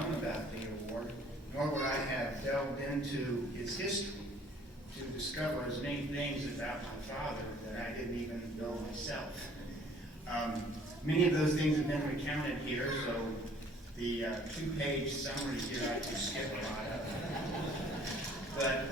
known about the award, nor would I have delved into its history to discover as many things about my father that I didn't even know myself. Many of those things have been recounted here, so the two-page summary here I can skip a lot of. But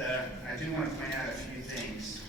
I do want to point out a few things,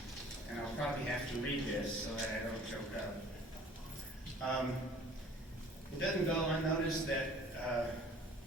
and I'll probably have to read this so that I don't choke up. It doesn't go unnoticed that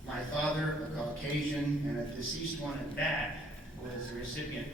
my father, a Caucasian and a deceased one at that, was the recipient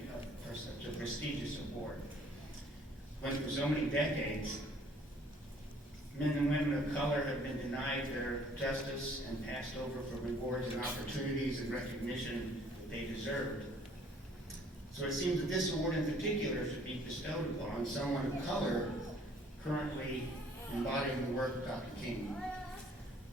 of such a prestigious award. Went through so many decades, men and women of color have been denied their justice and passed over for rewards and opportunities and recognition that they deserved. So it seems that this award in particular should be bestowed upon someone of color currently embodying the work of Dr. King.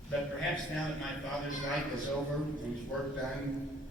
But perhaps now that my father's life is over and his work done,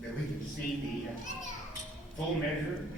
that we can see the full measure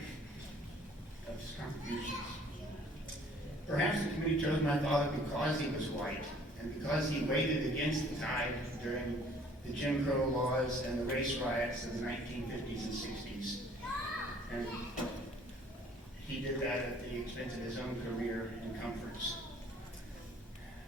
of his contributions. Perhaps the committee chose my father because he was white and because he waded against the tide during the Jim Crow laws and the race riots of the 1950s and 60s. And he did that at the expense of his own career and comforts.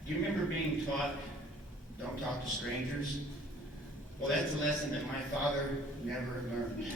Do you remember being taught, don't talk to strangers? Well, that's a lesson that my father never learned.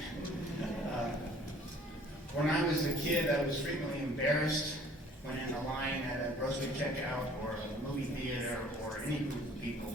When I was a kid, I was frequently embarrassed when in a line at a grocery checkout or a movie theater or any group of people,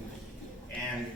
and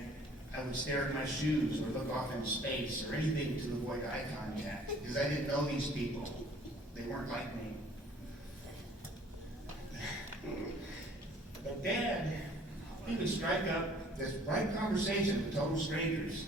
I would stare at my shoes or look off in space or anything to avoid eye contact because I didn't know these people. They weren't like me. But Dad, he would strike up this bright conversation with total strangers,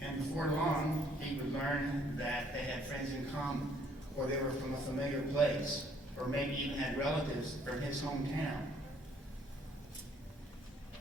and before long, he would learn that they had friends in common, or they were from a familiar place, or maybe even had relatives from his hometown.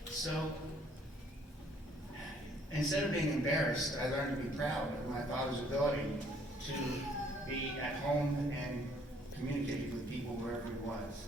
So, instead of being embarrassed, I learned to be proud of my father's ability to be at home and communicate with people wherever he was.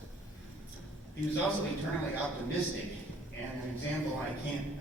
He was also eternally optimistic, and an example I can't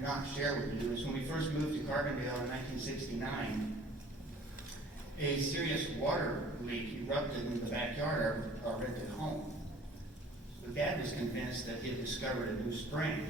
not share with you is when we first moved to Carbondale in 1969, a serious water leak erupted in the backyard of our rented home. So Dad was convinced that he had discovered a new spring.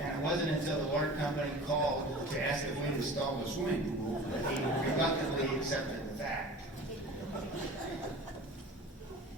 And it wasn't until the water company called to ask if we'd installed a swimming pool that he reluctantly accepted the fact.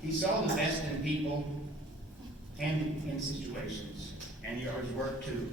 He saw the best in people and in situations, and he always worked to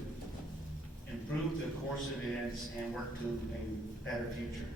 improve the course of events and work to a better future.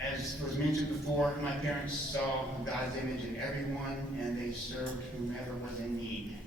As was mentioned before, my parents saw God's image in everyone, and they served whomever was in need.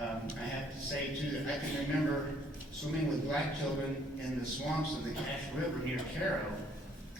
I have to say, too, that I can remember swimming with black children in the swamps of the Cache River near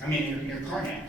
near Karnak,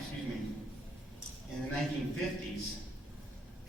in the 1950s,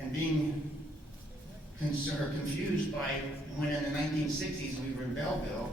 and being confused by when in the 1960s we were in Belleville,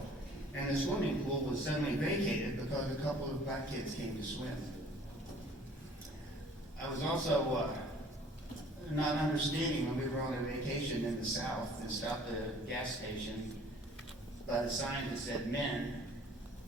and the swimming pool was suddenly vacated because a couple of black kids came to swim. I was also not understanding when we were on a vacation in the South and stopped at a gas station by the sign that said men,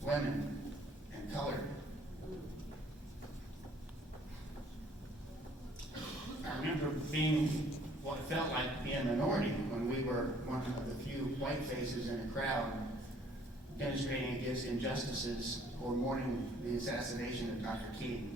women, and colored. I remember being what felt like being a minority when we were one of the few white faces in a crowd demonstrating against injustices or mourning the assassination of Dr. King.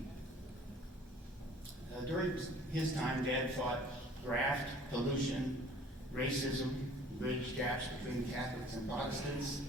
During his time, Dad fought graft, pollution, racism, bridged gaps between Catholics and Protestants,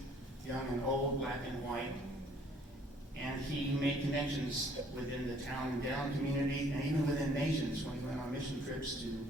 young and old, black and white, and he made connections within the town and down community and even within nations when he went on mission trips to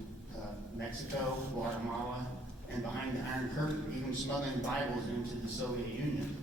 Mexico, Guatemala, and behind the Iron Curtain, even smuggling Bibles into the Soviet Union.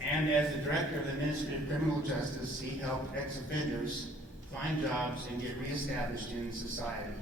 And as the director of the Ministry of Criminal Justice, he helped ex-offenders find jobs and get reestablished in society.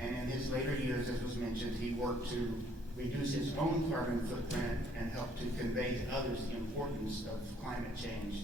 And in his later years, as was mentioned, he worked to reduce his own carbon footprint and help to convey to others the importance of climate change.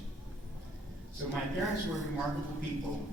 So my parents were remarkable people,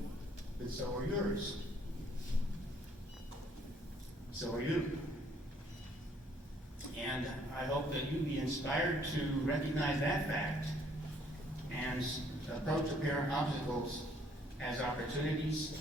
but so are yours. So are you. And I hope that you be inspired to recognize that fact and approach apparent obstacles as opportunities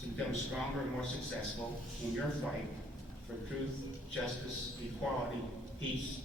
to become stronger and more successful in your fight for truth, justice, equality, peace,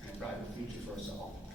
and a brighter future for us all.